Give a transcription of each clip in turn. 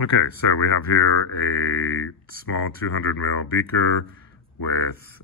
Okay, so we have here a small 200 ml beaker with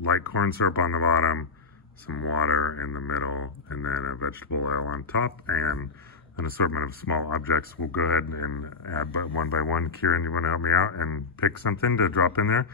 light corn syrup on the bottom, some water in the middle, and then a vegetable oil on top, and an assortment of small objects. We'll go ahead and add one by one. Kieran, you want to help me out and pick something to drop in there?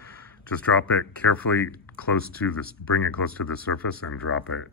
Just drop it carefully close to this, bring it close to the surface and drop it.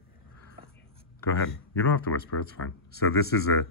Go ahead. You don't have to whisper, it's fine. So this is a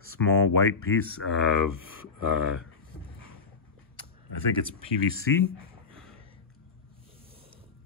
small white piece of, I think it's PVC.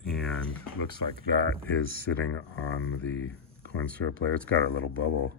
And looks like that is sitting on the corn syrup layer. It's got a little bubble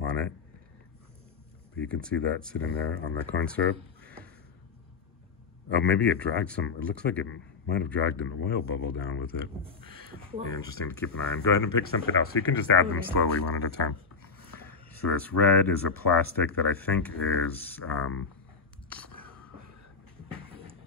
on it. You can see that sitting there on the corn syrup. Oh, maybe it dragged some, it looks like it might have dragged an oil bubble down with it. Yeah, interesting to keep an eye on. Go ahead and pick something else. You can just add them slowly, one at a time. So this red is a plastic that I think is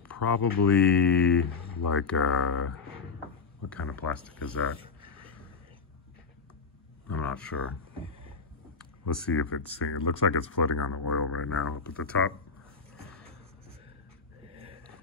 probably like a, what kind of plastic is that? I'm not sure. Let's see if it's, it looks like it's floating on the oil right now up at the top.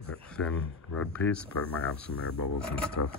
That thin red piece, but it might have some air bubbles and stuff.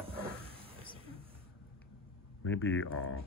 Maybe I'll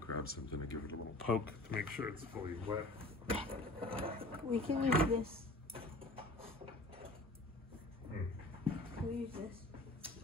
grab something to give it a little poke to make sure it's fully wet. We can use this. Can we use this?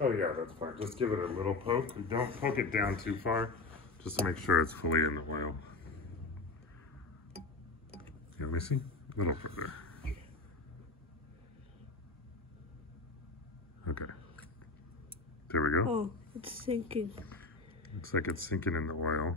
Oh yeah, that's fine. Just give it a little poke. Don't poke it down too far, just to make sure it's fully in the oil. Yeah, let me see. A little further. Okay. There we go. Oh, it's sinking. Looks like it's sinking in the oil.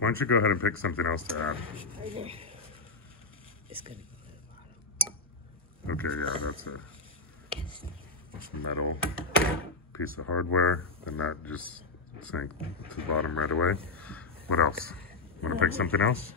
Why don't you go ahead and pick something else to add? Right there. It's gonna go to the bottom. Okay, yeah, that's a metal piece of hardware, and that just sank to the bottom right away. What else? Want to pick something else?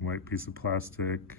White piece of plastic.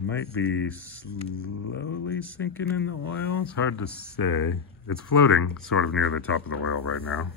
Might be slowly sinking in the oil. It's hard to say. It's floating sort of near the top of the oil right now.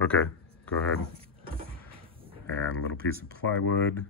Okay, go ahead. And a little piece of plywood.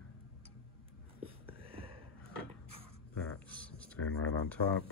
That's staying right on top.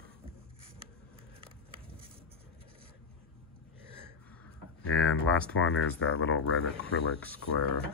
And last one is that little red acrylic square.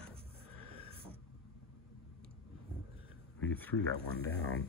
You threw that one down.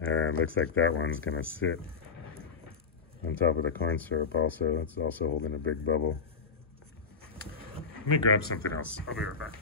And looks like that one's gonna sit on top of the corn syrup also. It's also holding a big bubble. Let me grab something else. I'll be right back.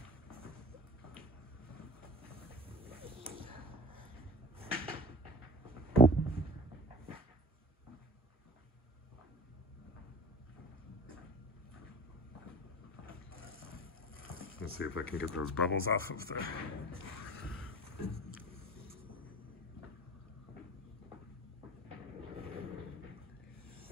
Let's see if I can get those bubbles off of there.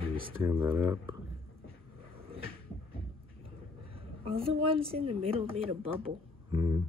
Let me stand that up. All the ones in the middle made a bubble. Mm-hmm.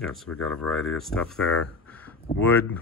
Yeah, so we got a variety of stuff there. Wood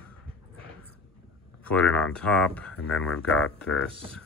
floating on top, and then we've got this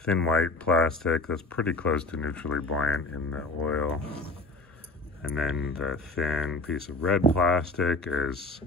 thin white plastic that's pretty close to neutrally buoyant in the oil. And then the thin piece of red plastic is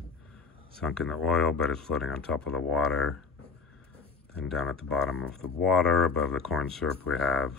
sunk in the oil, but it's floating on top of the water. And down at the bottom of the water, above the corn syrup, we have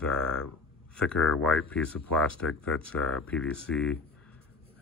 the thicker white piece of plastic that's PVC.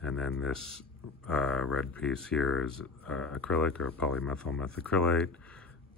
And then this red piece here is acrylic or polymethyl methacrylate.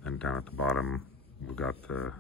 And down at the bottom, we've got the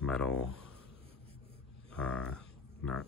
metal nut.